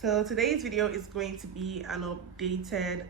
So today's video is going to be an updated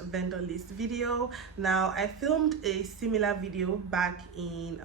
vendor list video. Now I filmed a similar video back in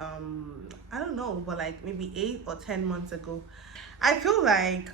I don't know, but like maybe 8 or 10 months ago. I feel like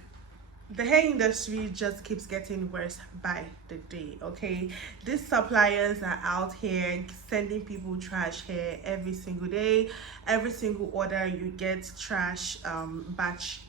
the hair industry just keeps getting worse by the day. Okay, these suppliers are out here sending people trash hair every single day. Every single order you get trash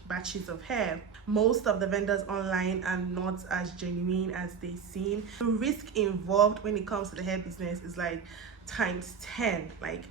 batches of hair. Most of the vendors online are not as genuine as they seem. The risk involved when it comes to the hair business is like times 10. Like,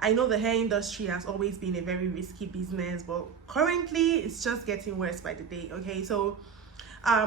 I know the hair industry has always been a very risky business, but currently it's just getting worse by the day. Okay, so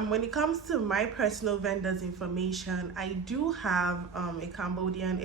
when it comes to my personal vendors information, I do have a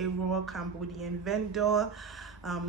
raw Cambodian vendor.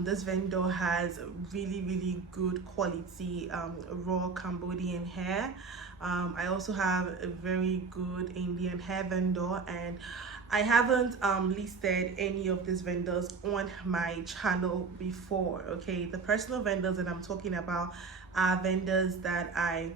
This vendor has really good quality raw Cambodian hair. I also have a very good Indian hair vendor, and I haven't listed any of these vendors on my channel before. Okay, the personal vendors that I'm talking about are vendors that I've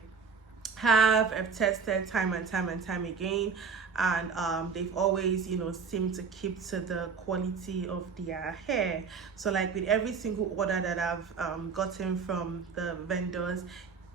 tested time and time again, and they've always seemed to keep to the quality of their hair. So like with every single order that I've gotten from the vendors,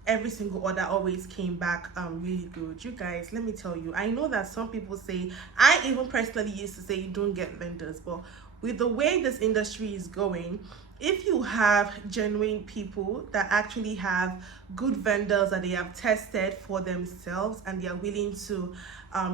every single order always came back really good. You guys, let me tell you, I know that some people say, I even personally used to say, you don't get vendors, but with the way this industry is going, if you have genuine people that actually have good vendors that they have tested for themselves and they are willing to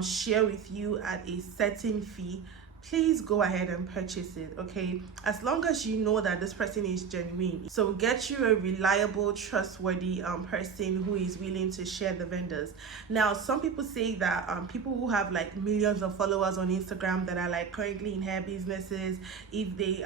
share with you at a certain fee, please go ahead and purchase it. Okay, as long as you know that this person is genuine. So get you a reliable, trustworthy person who is willing to share the vendors. Now some people say that people who have like millions of followers on Instagram that are like currently in hair businesses, if they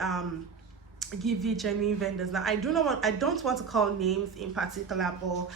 give you genuine vendors. Now I don't want to call names in particular, but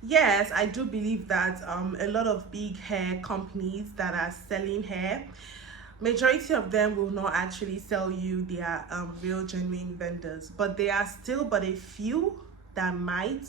yes, I do believe that a lot of big hair companies that are selling hair, majority of them will not actually sell you their real genuine vendors, but there are still but a few that might.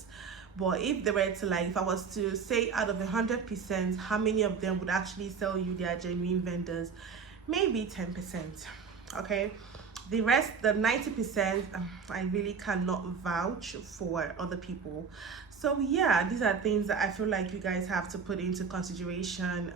But if they were to, like, if I was to say out of 100%, how many of them would actually sell you their genuine vendors? Maybe 10%. Okay, the rest, the 90%, I really cannot vouch for other people. So yeah, these are things that I feel like you guys have to put into consideration.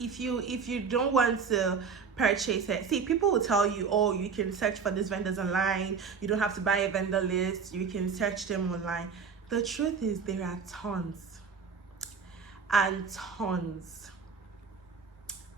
If you don't want to purchase it, see, people will tell you, oh, you can search for these vendors online, you don't have to buy a vendor list, you can search them online. The truth is, there are tons and tons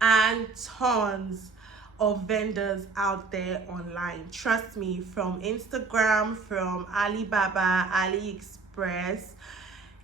and tons of vendors out there online. Trust me, from Instagram, from Alibaba, AliExpress,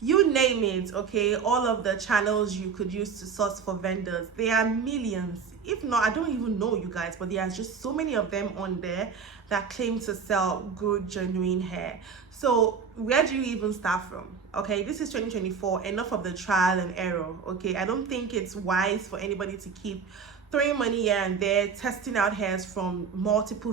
you name it. Okay, all of the channels you could use to source for vendors, there are millions. If not, I don't even know, you guys, but there's just so many of them on there that claim to sell good genuine hair. So where do you even start from? Okay, this is 2024. Enough of the trial and error. Okay, I don't think it's wise for anybody to keep throwing money here and there, testing out hairs from multiple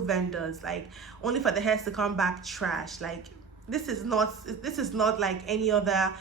vendors, like only for the hairs to come back trash. Like, this is not like any other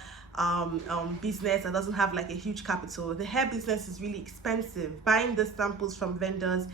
business that doesn't have like a huge capital. The hair business is really expensive. Buying the samples from vendors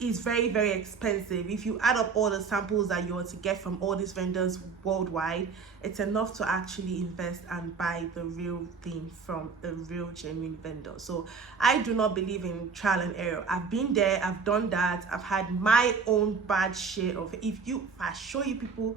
is very expensive. If you add up all the samples that you want to get from all these vendors worldwide, it's enough to actually invest and buy the real thing from a real genuine vendor. So I do not believe in trial and error. I've been there, I've done that, I've had my own bad share of it. If I show you people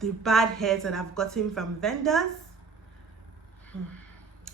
the bad hairs that I've gotten from vendors,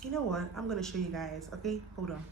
you know what, I'm gonna show you guys. Okay, hold on.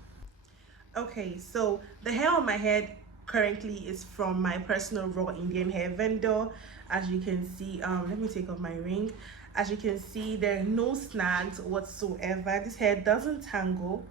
Okay, so the hair on my head currently is from my personal raw Indian hair vendor. As you can see, let me take off my ring. As you can see, there are no snags whatsoever. This hair doesn't tangle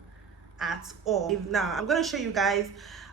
at all. Now I'm going to show you guys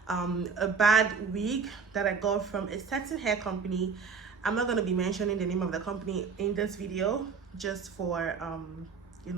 a bad wig that I got from a certain hair company. I'm not going to be mentioning the name of the company in this video, just for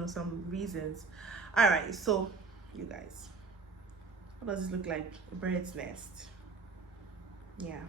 some reasons. All right, so you guys, what does this look like? A bird's nest. Yeah,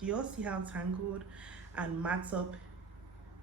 do you all see how tangled and mapped up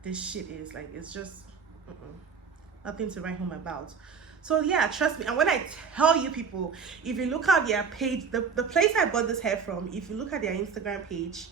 this shit is? Like, it's just nothing to write home about. So yeah, trust me. And when I tell you people, if you look at their page, the place I bought this hair from, if you look at their Instagram page,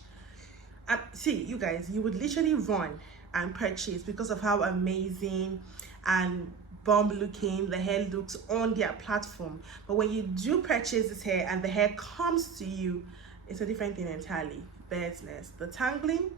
see, you guys, you would literally run and purchase because of how amazing and bomb looking the hair looks on their platform. But when you do purchase this hair and the hair comes to you, it's a different thing entirely. Business, the tangling,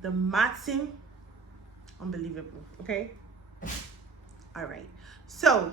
the matting, unbelievable. Okay, all right, so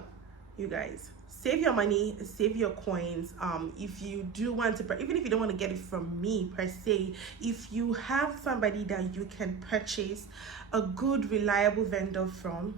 you guys, save your money, save your coins. If you do want to, even if you don't want to get it from me per se, if you have somebody that you can purchase a good reliable vendor from,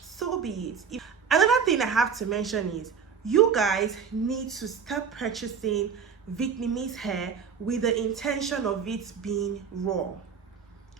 so be it. Another thing I have to mention is you guys need to start purchasing Vietnamese hair with the intention of it being raw.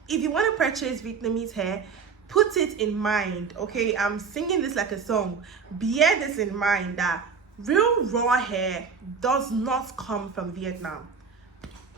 If you want to purchase Vietnamese hair, put it in mind, okay? I'm singing this like a song. Bear this in mind that real raw hair does not come from Vietnam.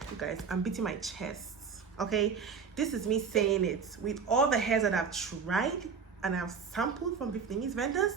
You guys, I'm beating my chest, okay? This is me saying it. With all the hairs that I've tried and I've sampled from Vietnamese vendors,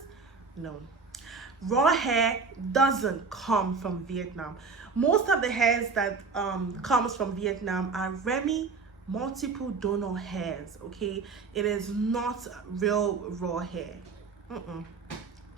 no. Raw hair doesn't come from Vietnam. Most of the hairs that comes from Vietnam are Remy multiple donor hairs, okay? It is not real raw hair.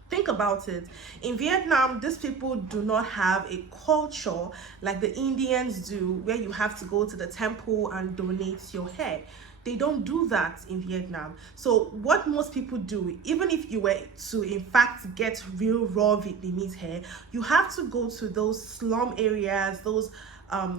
Think about it. In Vietnam, these people do not have a culture like the Indians do, where you have to go to the temple and donate your hair. They don't do that in Vietnam. So what most people do, even if you were to in fact get real raw Vietnamese hair, you have to go to those slum areas, those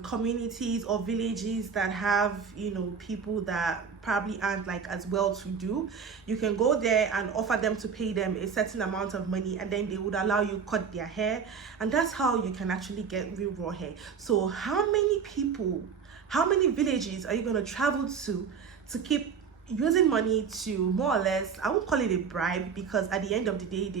communities or villages that have, you know, people that probably aren't like as well to do. You can go there and offer them to pay them a certain amount of money, and then they would allow you cut their hair, and that's how you can actually get real raw hair. So how many people, how many villages are you going to travel to keep using money to more or less, I won't call it a bribe, because at the end of the day they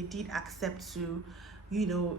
did accept to, you know,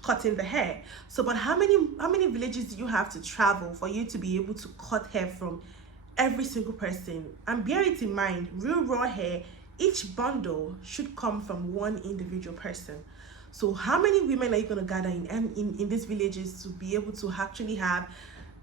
cutting the hair. So but how many villages do you have to travel for you to be able to cut hair from every single person? And bear it in mind, real raw hair, each bundle should come from one individual person. So how many women are you going to gather in these villages to be able to actually have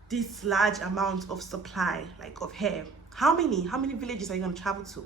this large amount of supply, like of hair? How many villages are you going to travel to?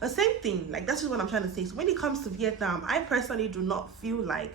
The same thing, like that's just what I'm trying to say. So when it comes to Vietnam, I personally do not feel like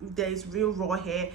there is real raw hair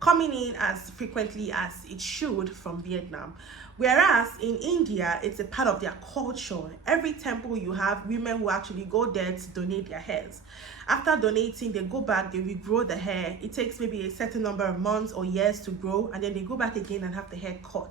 coming in as frequently as it should from Vietnam. Whereas in India, it's a part of their culture. Every temple, you have women who actually go there to donate their hairs. After donating, they go back, they regrow the hair. It takes maybe a certain number of months or years to grow, and then they go back again and have the hair cut.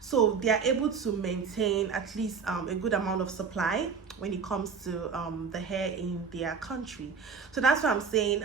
So they are able to maintain at least a good amount of supply when it comes to the hair in their country. So that's what I'm saying.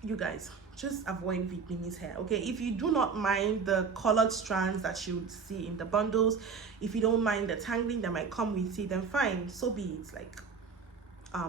You guys, just avoid Vietnamese hair, okay? If you do not mind the colored strands that you would see in the bundles, if you don't mind the tangling that might come with it, then fine, so be it. Like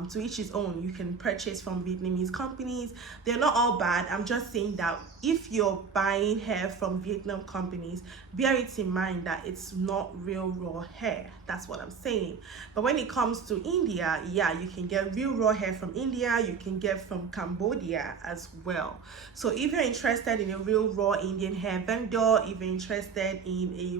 to each his own. You can purchase from Vietnamese companies. They're not all bad. I'm just saying that if you're buying hair from Vietnam companies, bear it in mind that it's not real raw hair. That's what I'm saying. But when it comes to India, yeah, you can get real raw hair from India. You can get from Cambodia as well. So if you're interested in a real raw Indian hair vendor, if you're interested in a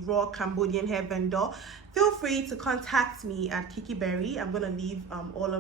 raw Cambodian hair vendor, feel free to contact me at Kiki Berry. I'm gonna leave all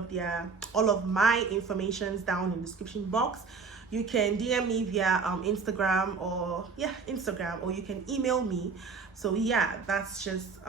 of my informations down in the description box. You can DM me via Instagram, or you can email me. So yeah, that's just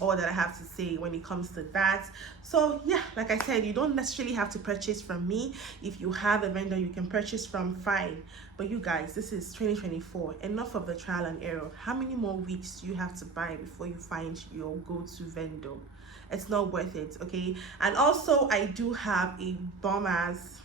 all that I have to say when it comes to that. So yeah, like I said, you don't necessarily have to purchase from me. If you have a vendor you can purchase from, fine. But you guys, this is 2024. Enough of the trial and error. How many more weeks do you have to buy before you find your go-to vendor? It's not worth it, okay? And also, I do have a Burmese,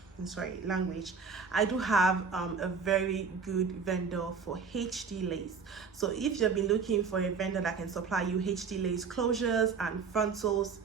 language. I do have a very good vendor for HD lace. So if you've been looking for a vendor that can supply you HD lace closures and frontals,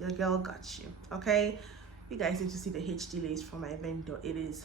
your girl got you, okay? You guys need to see the HD lace from my vendor. It is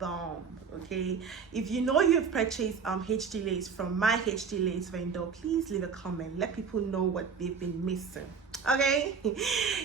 bomb, okay? If you know you've purchased HD lace from my HD lace vendor, please leave a comment. Let people know what they've been missing. Okay.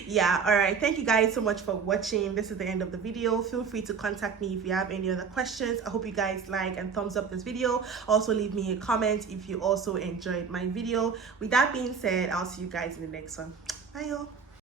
Yeah, all right, thank you guys so much for watching. This is the end of the video. Feel free to contact me if you have any other questions. I hope you guys like and thumbs up this video. Also leave me a comment if you also enjoyed my video. With that being said, I'll see you guys in the next one. Bye y'all.